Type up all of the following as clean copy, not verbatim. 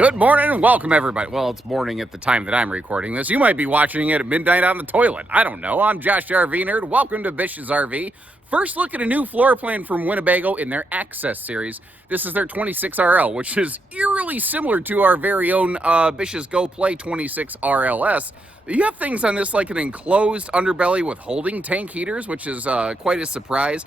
Good morning and welcome, everybody. Well, it's morning at the time that I'm recording this. You might be watching it at midnight on the toilet. I don't know. I'm Josh RV Nerd. Welcome to Bish's RV. First look at a new floor plan from Winnebago in their Access series. This is their 26RL, which is eerily similar to our very own Bish's Go Play 26RLS. You have things on this like an enclosed underbelly with holding tank heaters, which is quite a surprise.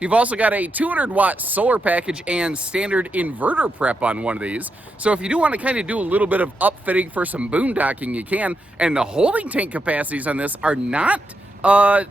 You've also got a 200-watt solar package and standard inverter prep on one of these. So if you do want to kind of do a little bit of upfitting for some boondocking, you can. And the holding tank capacities on this are not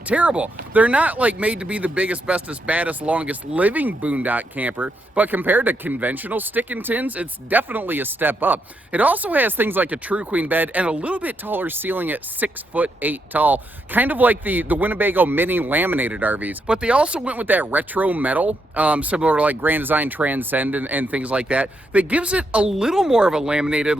terrible. They're not like made to be the biggest, bestest, baddest, longest living boondock camper, but compared to conventional stick and tins, it's definitely a step up. It also has things like a true queen bed and a little bit taller ceiling at 6'8" tall, kind of like the Winnebago mini laminated RVs. But they also went with that retro metal, similar to like Grand Design Transcend and things like that, that gives it a little more of a laminated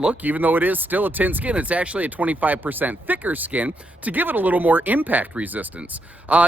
look, even though it is still a tin skin. It's actually a 25% thicker skin to give it a little more impact resistance.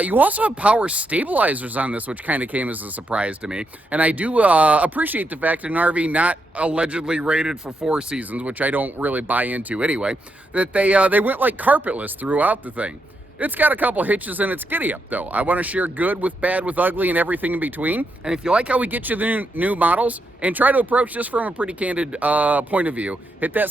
You also have power stabilizers on this, which kind of came as a surprise to me. And I do appreciate the fact that an RV not allegedly rated for 4 seasons, which I don't really buy into anyway, that they went like carpetless throughout the thing. It's got a couple hitches in its giddy up though. I want to share good with bad with ugly and everything in between. And if you like how we get you the new models and try to approach this from a pretty candid point of view, hit that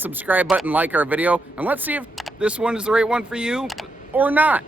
subscribe button, like our video, and let's see if this one is the right one for you or not.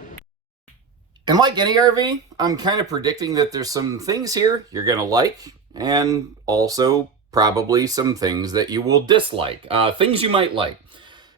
And like any RV, I'm kind of predicting that there's some things here you're going to like, and also probably some things that you will dislike. Things you might like.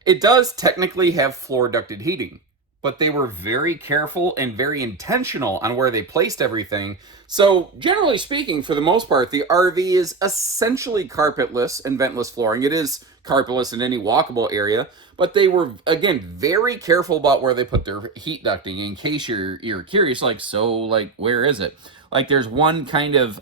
It does technically have floor ducted heating, but they were very careful and very intentional on where they placed everything. So generally speaking, for the most part, the RV is essentially carpetless and ventless flooring. It is carpetless in any walkable area, but they were, again, very careful about where they put their heat ducting. In case you're curious, like, where is it? Like, there's one kind of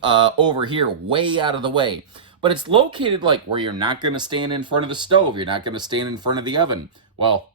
over here, way out of the way. But it's located, like, where you're not going to stand in front of the stove. You're not going to stand in front of the oven. Well,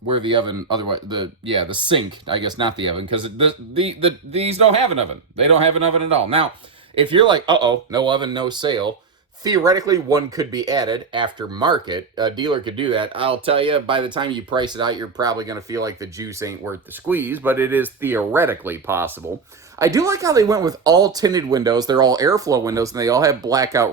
where the oven, otherwise, the sink, I guess, not the oven, because these don't have an oven. They don't have an oven at all. Now, if you're like, uh-oh, no oven, no sale, theoretically, one could be added after market. A dealer could do that. I'll tell you, by the time you price it out, you're probably going to feel like the juice ain't worth the squeeze, but it is theoretically possible. I do like how they went with all tinted windows. They're all airflow windows, and they all have blackout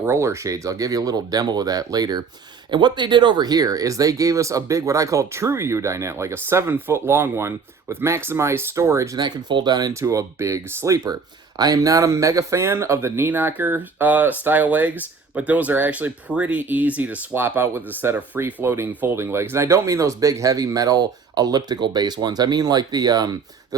roller shades. I'll give you a little demo of that later. And what they did over here is they gave us a big, what I call true U dinette, like a 7-foot long one with maximized storage, and that can fold down into a big sleeper. I am not a mega fan of the knee knocker style legs, but those are actually pretty easy to swap out with a set of free-floating folding legs. And I don't mean those big, heavy metal elliptical-based ones. I mean like the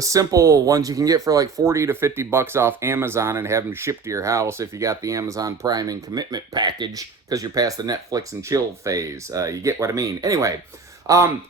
simple ones you can get for like 40 to 50 bucks off Amazon and have them shipped to your house if you got the Amazon Prime and Commitment package because you're past the Netflix and chill phase. You get what I mean. Anyway,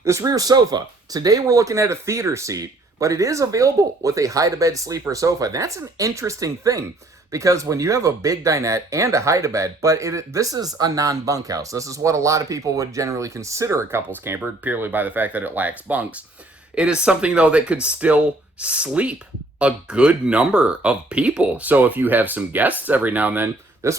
this rear sofa. Today we're looking at a theater seat, but it is available with a hide-to-bed sleeper sofa. That's an interesting thing. Because when you have a big dinette and a hide-a-bed, but this is a non-bunkhouse. This is what a lot of people would generally consider a couples camper, purely by the fact that it lacks bunks. It is something, though, that could still sleep a good number of people. So if you have some guests every now and then, this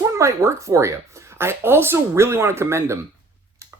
one might work for you. I also really want to commend them.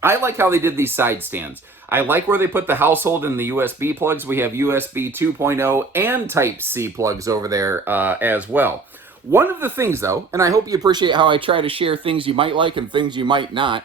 I like how they did these side stands. I like where they put the household and the USB plugs. We have USB 2.0 and Type-C plugs over there as well. One of the things, though, and I hope you appreciate how I try to share things you might like and things you might not,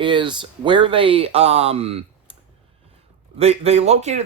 is where they located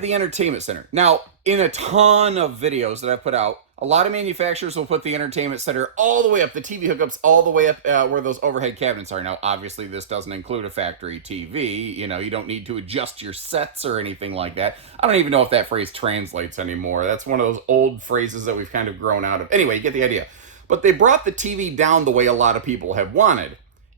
the entertainment center. Now, in a ton of videos that I've put out, a lot of manufacturers will put the entertainment center all the way up, the TV hookups all the way up where those overhead cabinets are. Now, obviously, this doesn't include a factory TV. You know, you don't need to adjust your sets or anything like that. I don't even know if that phrase translates anymore. That's one of those old phrases that we've kind of grown out of. Anyway, you get the idea. But they brought the TV down the way a lot of people have wanted.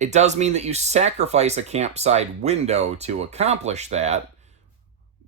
It does mean that you sacrifice a campsite window to accomplish that.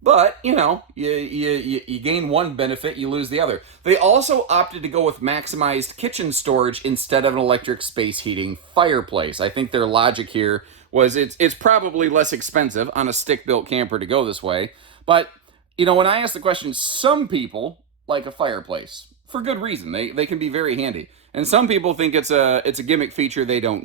But, you know, you gain one benefit, you lose the other. They also opted to go with maximized kitchen storage instead of an electric space heating fireplace. I think their logic here was it's probably less expensive on a stick-built camper to go this way. But, you know, when I ask the question, some people like a fireplace. For good reason. They can be very handy. And some people think it's a gimmick feature they don't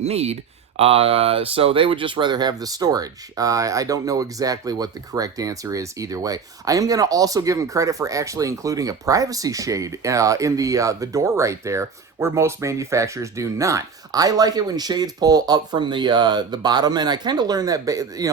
need. So they would just rather have the storage. I don't know exactly what the correct answer is either way. I am going to also give them credit for actually including a privacy shade in the door right there, where most manufacturers do not. I like it when shades pull up from the bottom, and I kind of learned that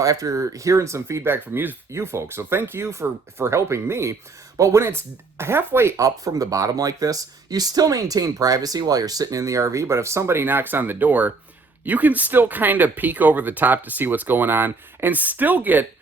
after hearing some feedback from you folks. So thank you for helping me. But when it's halfway up from the bottom like this, you still maintain privacy while you're sitting in the RV. But if somebody knocks on the door, you can still kind of peek over the top to see what's going on and still get,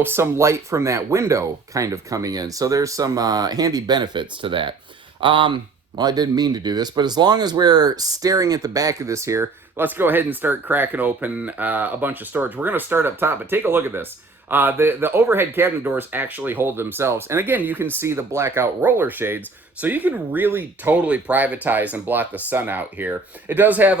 some light from that window kind of coming in. So there's some handy benefits to that. Well, I didn't mean to do this, but as long as we're staring at the back of this here, let's go ahead and start cracking open a bunch of storage. We're going to start up top, but take a look at this. The overhead cabinet doors actually hold themselves. And again, you can see the blackout roller shades. So you can really totally privatize and block the sun out here. It does have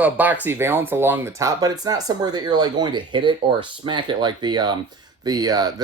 a boxy valance along the top, but it's not somewhere that you're like going to hit it or smack it like the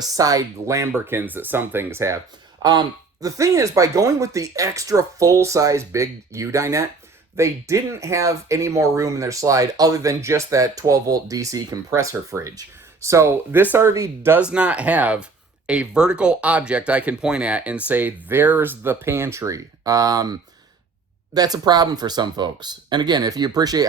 side lambrequins that some things have. The thing is, by going with the extra full-size big U-dinette, they didn't have any more room in their slide other than just that 12-volt DC compressor fridge. So this RV does not have a vertical object I can point at and say, there's the pantry. That's a problem for some folks. And again, if you appreciate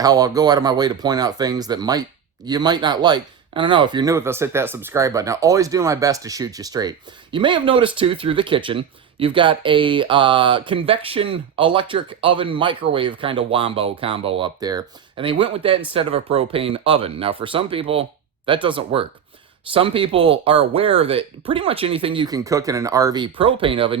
how I'll go out of my way to point out things that you might not like, I don't know, if you're new with us, hit that subscribe button. I'll always do my best to shoot you straight. You may have noticed, too, through the kitchen, you've got a convection electric oven microwave kind of wombo combo up there. And they went with that instead of a propane oven. Now, for some people, that doesn't work. Some people are aware that pretty much anything you can cook in an RV propane oven,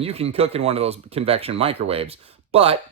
you can cook in one of those convection microwaves. But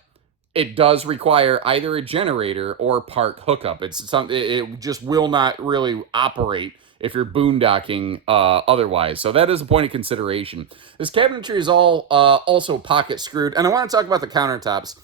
it does require either a generator or park hookup. It just will not really operate if you're boondocking otherwise. So that is a point of consideration. This cabinetry is all also pocket screwed. And I want to talk about the countertops.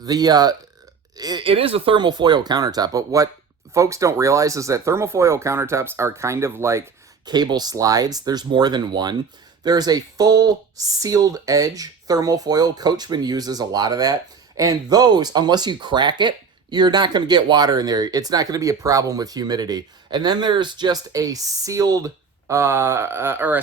It is a thermal foil countertop, but what folks don't realize is that thermofoil countertops are kind of like cable slides. There's more than one. There's a full sealed edge thermofoil. Coachman uses a lot of that. And those, unless you crack it, you're not going to get water in there. It's not going to be a problem with humidity. And then there's just a sealed, or a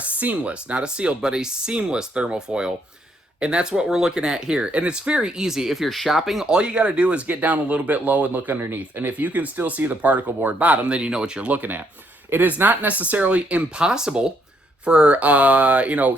seamless, not a sealed, but a seamless thermofoil. And that's what we're looking at here. And it's very easy. If you're shopping, all you got to do is get down a little bit low and look underneath. And if you can still see the particle board bottom, then you know what you're looking at. It is not necessarily impossible for,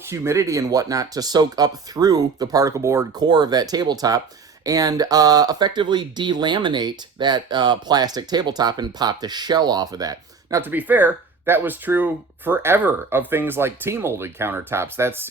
humidity and whatnot to soak up through the particle board core of that tabletop and effectively delaminate that plastic tabletop and pop the shell off of that. Now, to be fair, that was true forever of things like T-molded countertops. That's,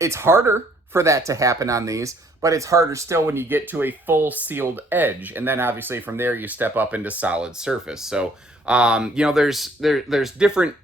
it's harder for that to happen on these, but it's harder still when you get to a full sealed edge. And then obviously from there you step up into solid surface. So, there's different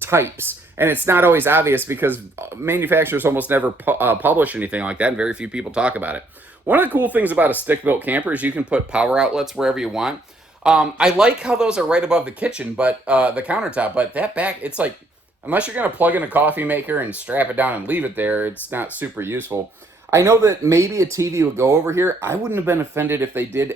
types, and it's not always obvious because manufacturers almost never publish anything like that, and very few people talk about it. One of the cool things about a stick-built camper is you can put power outlets wherever you want. I like how those are right above the kitchen, but the countertop, but that back, it's like, unless you're going to plug in a coffee maker and strap it down and leave it there, it's not super useful. I know that maybe a TV would go over here. I wouldn't have been offended if they did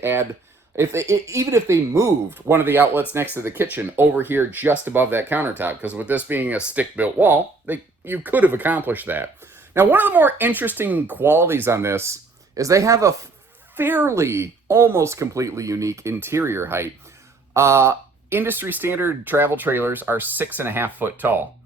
add, even if they moved one of the outlets next to the kitchen over here just above that countertop, because with this being a stick-built wall, you could have accomplished that. Now, one of the more interesting qualities on this is they have a fairly, almost completely unique interior height. Industry standard travel trailers are 6.5 foot tall.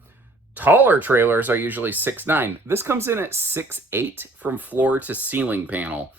Taller trailers are usually 6'9". This comes in at 6'8" from floor to ceiling panel.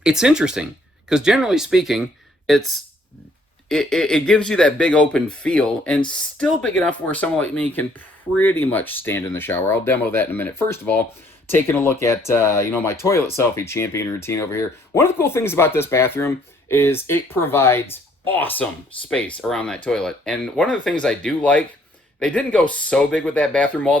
It's interesting because generally speaking, it gives you that big open feel and still big enough where someone like me can pretty much stand in the shower. I'll demo that in a minute. First of all, taking a look at my toilet selfie champion routine over here. One of the cool things about this bathroom is it provides awesome space around that toilet. And one of the things I do like, they didn't go so big with that bathroom wall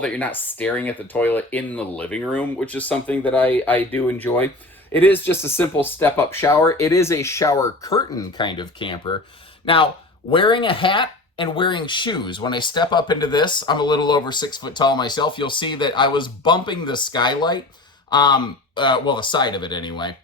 that you're not staring at the toilet in the living room, which is something that I do enjoy. It is just a simple step-up shower. It is a shower curtain kind of camper. Now, wearing a hat and wearing shoes. When I step up into this, I'm a little over 6 foot tall myself. You'll see that I was bumping the skylight, the side of it anyway.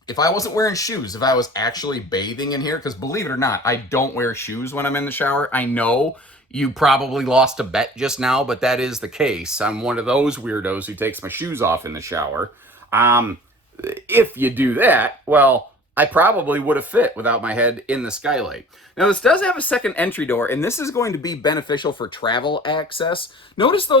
if I wasn't wearing shoes, if I was actually bathing in here, because believe it or not, I don't wear shoes when I'm in the shower. I know you probably lost a bet just now, but that is the case. I'm one of those weirdos who takes my shoes off in the shower. Um, if you do that, well, I probably would have fit without my head in the skylight. Now, this does have a second entry door, and this is going to be beneficial for travel access. Notice, though,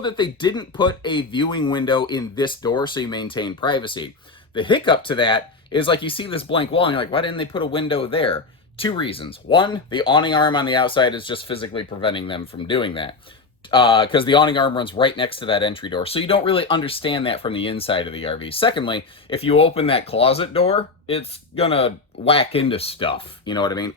that they didn't put a viewing window in this door so you maintain privacy. The hiccup to that is, like, you see this blank wall, and you're like, why didn't they put a window there? Two reasons. One, the awning arm on the outside is just physically preventing them from doing that, because the awning arm runs right next to that entry door. So you don't really understand that from the inside of the RV. Secondly, if you open that closet door, it's gonna whack into stuff. You know what I mean?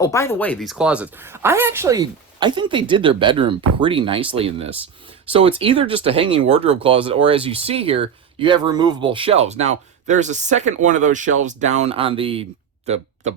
Oh, by the way, these closets, I think they did their bedroom pretty nicely in this. So it's either just a hanging wardrobe closet, or as you see here, you have removable shelves. Now, there's a second one of those shelves down on the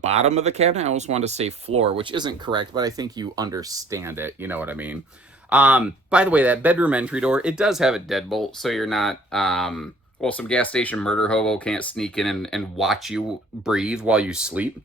bottom of the cabinet. I almost want to say floor, which isn't correct, but I think you understand it. You know what I mean? By the way, that bedroom entry door, it does have a deadbolt, so you're not, well, some gas station murder hobo can't sneak in and watch you breathe while you sleep.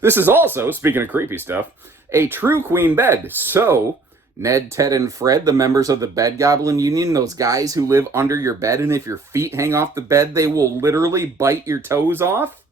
This is also, speaking of creepy stuff, a true queen bed. So, Ned, Ted, and Fred, the members of the Bed Goblin Union, those guys who live under your bed, and if your feet hang off the bed, they will literally bite your toes off.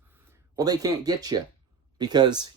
Well, they can't get you because,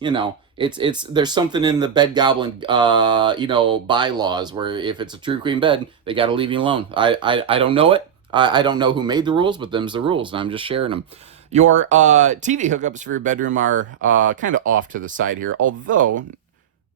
it's there's something in the Bed Goblin bylaws where if it's a true queen bed, they got to leave you alone. I don't know it. I don't know who made the rules, but them's the rules, and I'm just sharing them. Your TV hookups for your bedroom are kind of off to the side here, although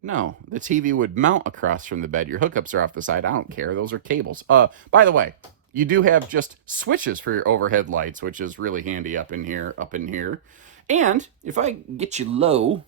no, the TV would mount across from the bed. Your hookups are off the side. I don't care. Those are cables. By the way, you do have just switches for your overhead lights, which is really handy up in here, And if I get you low,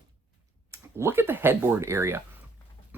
look at the headboard area.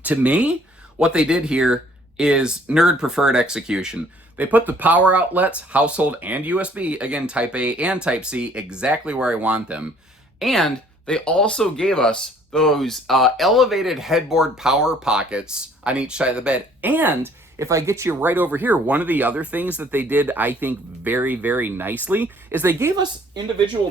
To me, what they did here is nerd preferred execution. They put the power outlets, household and USB, again, type A and type C, exactly where I want them. And they also gave us those elevated headboard power pockets on each side of the bed. And if I get you right over here, one of the other things that they did, I think, very, very nicely is they gave us individual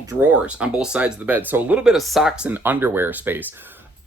drawers on both sides of the bed. So a little bit of socks and underwear space.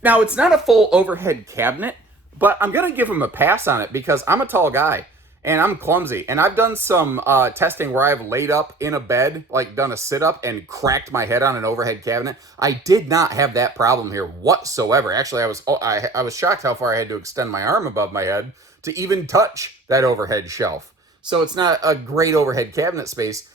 Now, it's not a full overhead cabinet, but I'm going to give them a pass on it because I'm a tall guy and I'm clumsy. And I've done some testing where I've laid up in a bed, like done a sit-up and cracked my head on an overhead cabinet. I did not have that problem here whatsoever. Actually, I was shocked how far I had to extend my arm above my head to even touch that overhead shelf. So it's not a great overhead cabinet space.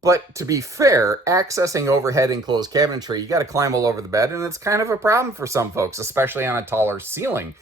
But to be fair, accessing overhead enclosed cabinetry, you got to climb all over the bed, and it's kind of a problem for some folks, especially on a taller ceiling.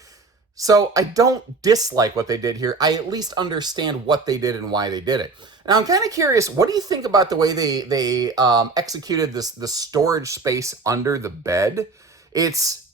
So I don't dislike what they did here. I at least understand what they did and why they did it. Now I'm kind of curious, what do you think about the way they executed the storage space under the bed? It's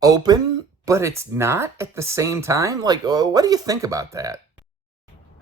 open, but it's not at the same time. Like, what do you think about that?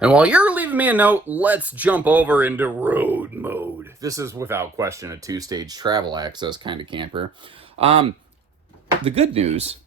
And while you're leaving me a note, let's jump over into road mode. This is without question a two-stage travel access kind of camper. The good news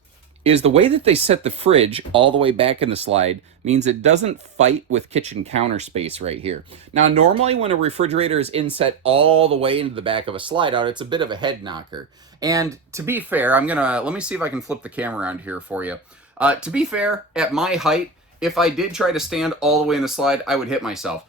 is the way that they set the fridge all the way back in the slide means it doesn't fight with kitchen counter space right here. Now, normally when a refrigerator is inset all the way into the back of a slide out, it's a bit of a head knocker. And to be fair, let me see if I can flip the camera around here for you. To be fair, at my height, if I did try to stand all the way in the slide, I would hit myself.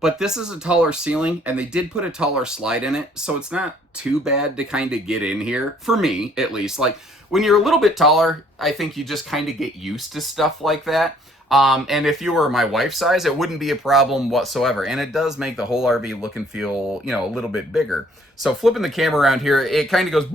But this is a taller ceiling, and they did put a taller slide in it, so it's not too bad to kind of get in here, for me, at least. Like, when you're a little bit taller, I think you just kind of get used to stuff like that. And if you were my wife's size, it wouldn't be a problem whatsoever. And it does make the whole RV look and feel, a little bit bigger. So flipping the camera around here, it kind of goes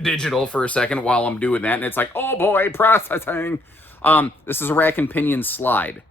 digital for a second while I'm doing that, and it's like, oh boy, processing. This is a rack and pinion slide.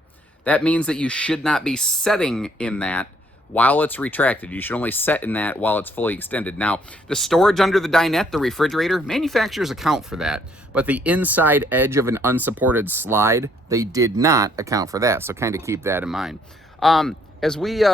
That means that you should not be setting in that while it's retracted. You should only set in that while it's fully extended. Now, the storage under the dinette, the refrigerator, manufacturers account for that. But the inside edge of an unsupported slide, they did not account for that. So kind of keep that in mind. As we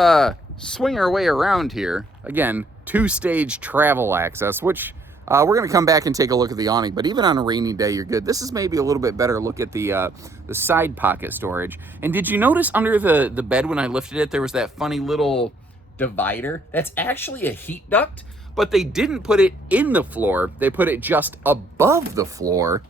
swing our way around here, again, two-stage travel access, which we're going to come back and take a look at the awning, but even on a rainy day, you're good. This is maybe a little bit better look at the side pocket storage. And did you notice under the bed when I lifted it, there was that funny little divider? That's actually a heat duct, but they didn't put it in the floor. They put it just above the floor.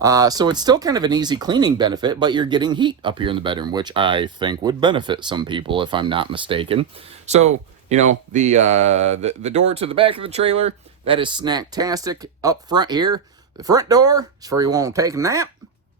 So it's still kind of an easy cleaning benefit, but you're getting heat up here in the bedroom, which I think would benefit some people if I'm not mistaken. So, you know, the door to the back of the trailer, that is snacktastic. Up front here, the front door is for you want to take a nap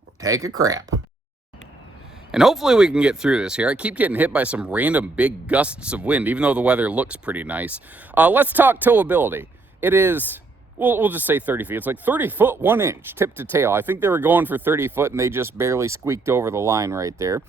or take a crap. And hopefully we can get through this here. I keep getting hit by some random big gusts of wind, even though the weather looks pretty nice. Let's talk towability. It is, we'll just say 30 feet. It's like 30 foot, 1 inch, tip to tail. I think they were going for 30 foot and they just barely squeaked over the line right there.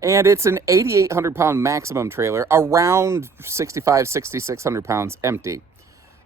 And it's an 8,800 pound maximum trailer, around 6,600 pounds empty.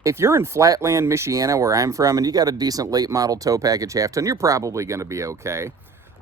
If you're in Flatland, Michiana, where I'm from, and you got a decent late model tow package half ton, you're probably going to be okay.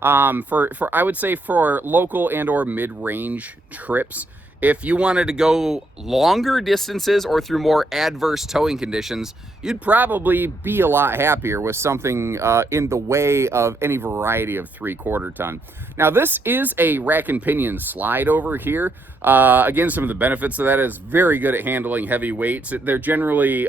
I would say for local and or mid-range trips, if you wanted to go longer distances or through more adverse towing conditions, you'd probably be a lot happier with something in the way of any variety of 3/4 ton. Now this is a rack and pinion slide over here. Again, some of the benefits of that is very good at handling heavy weights. They're generally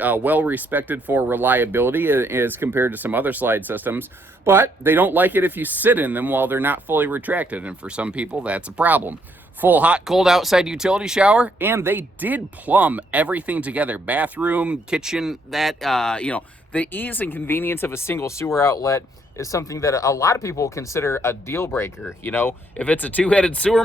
well respected for reliability as compared to some other slide systems, but they don't like it if you sit in them while they're not fully retracted, and for some people that's a problem. Full hot, cold outside utility shower, and they did plumb everything together. Bathroom, kitchen, that, you know, the ease and convenience of a single sewer outlet is something that a lot of people consider a deal breaker. You know, if it's a two-headed sewer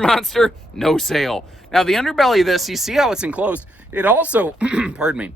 monster, no sale. Now the underbelly of this, you see how it's enclosed. It also, pardon me,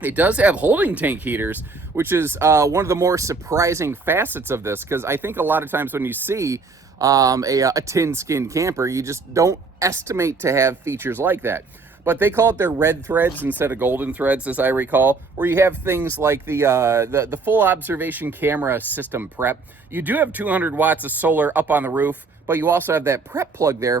it does have holding tank heaters, which is one of the more surprising facets of this, because I think a lot of times when you see a tin skin camper, you just don't estimate to have features like that. But they call it their red threads instead of golden threads, as I recall, where you have things like the full observation camera system prep. You do have 200 watts of solar up on the roof, but you also have that prep plug there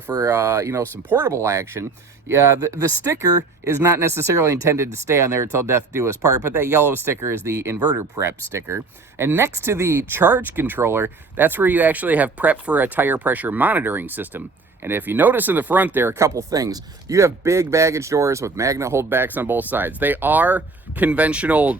for you know, some portable action. Yeah, the sticker is not necessarily intended to stay on there until death do us part, but that yellow sticker is the inverter prep sticker. And next to the charge controller, that's where you actually have prep for a tire pressure monitoring system. And if you notice in the front there, a couple things. You have big baggage doors with magnet holdbacks on both sides. They are conventional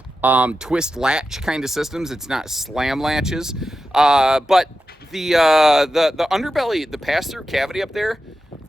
twist latch kind of systems. It's not slam latches. But the underbelly, the pass-through cavity up there,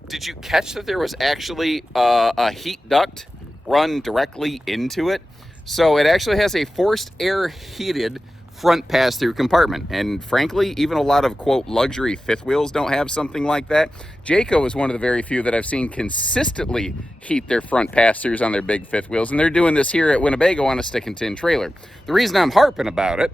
did you catch that there was actually a heat duct run directly into it? So it actually has a forced air heated front pass-through compartment, and frankly even a lot of quote luxury fifth wheels don't have something like that. Jayco is one of the very few that I've seen consistently heat their front pass-throughs on their big fifth wheels, and they're doing this here at Winnebago on a stick and tin trailer. The reason I'm harping about it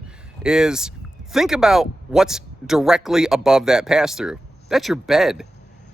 is think about what's directly above that pass-through. That's your bed.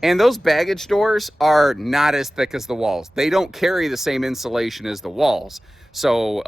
And those baggage doors are not as thick as the walls. They don't carry the same insulation as the walls. So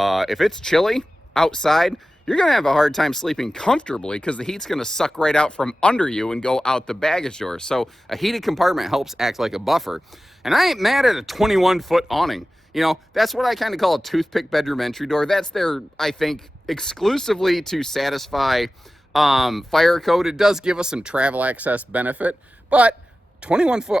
if it's chilly outside, you're gonna have a hard time sleeping comfortably because the heat's gonna suck right out from under you and go out the baggage door. So a heated compartment helps act like a buffer. And I ain't mad at a 21-foot awning. You know, that's what I kind of call a toothpick bedroom entry door. That's there, I think, exclusively to satisfy fire code. It does give us some travel access benefit, but 21-foot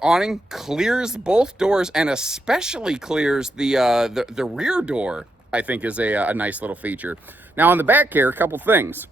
awning clears both doors and especially clears the rear door, I think is a nice little feature. Now on the back here, a couple things.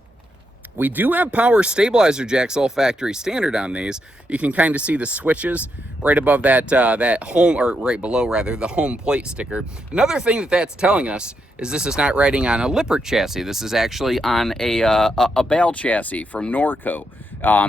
We do have power stabilizer jacks, all factory standard on these. You can kind of see the switches right above that home, or right below rather, the home plate sticker. Another thing that's telling us is this is not riding on a Lippert chassis. This is actually on a BAL chassis from Norco.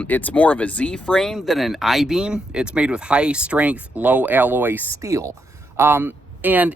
It's more of a Z frame than an I-beam. It's made with high strength, low alloy steel. And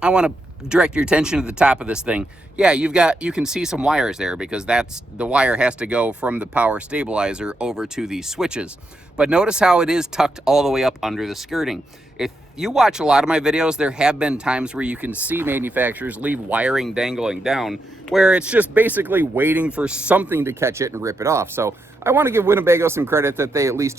I want to direct your attention to the top of this thing. Yeah, you can see some wires there because the wire has to go from the power stabilizer over to the switches. But notice how it is tucked all the way up under the skirting. If you watch a lot of my videos, there have been times where you can see manufacturers leave wiring dangling down where it's just basically waiting for something to catch it and rip it off. So I want to give Winnebago some credit that they at least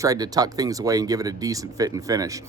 tried to tuck things away and give it a decent fit and finish.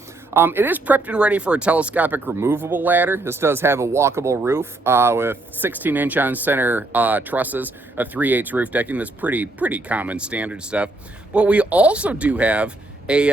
It is prepped and ready for a telescopic removable ladder. This does have a walkable roof with 16-inch on center trusses, a 3/8 roof decking. That's pretty common standard stuff. But we also do have a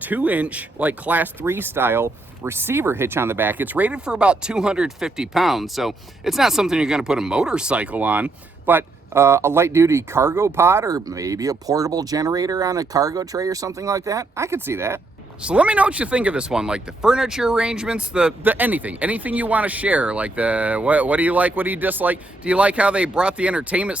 2-inch, like class 3 style, receiver hitch on the back. It's rated for about 250 pounds, so it's not something you're going to put a motorcycle on, but a light-duty cargo pod or maybe a portable generator on a cargo tray or something like that. I could see that. So let me know what you think of this one, like the furniture arrangements, the anything you want to share, like what do you like, what do you dislike? Do you like how they brought the entertainment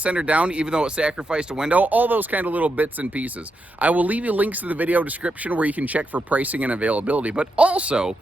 center down even though it sacrificed a window? All those kind of little bits and pieces. I will leave you links to the video description where you can check for pricing and availability, but also,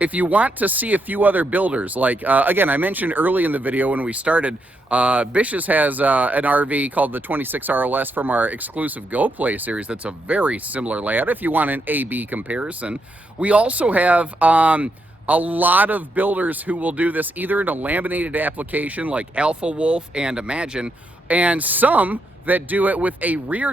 if you want to see a few other builders, like, again, I mentioned early in the video when we started, Bish's has an RV called the 26 RLS from our exclusive Go Play series that's a very similar layout if you want an A-B comparison. We also have a lot of builders who will do this either in a laminated application like Alpha Wolf and Imagine, and some that do it with a rear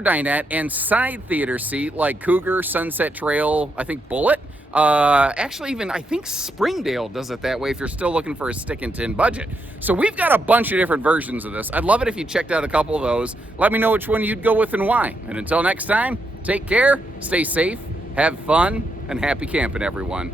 dinette and side theater seat like Cougar, Sunset Trail, I think Bullet. Actually, even I think Springdale does it that way if you're still looking for a stick and tin budget. So we've got a bunch of different versions of this. I'd love it if you checked out a couple of those. Let me know which one you'd go with and why. And until next time, take care, stay safe, have fun, and happy camping, everyone.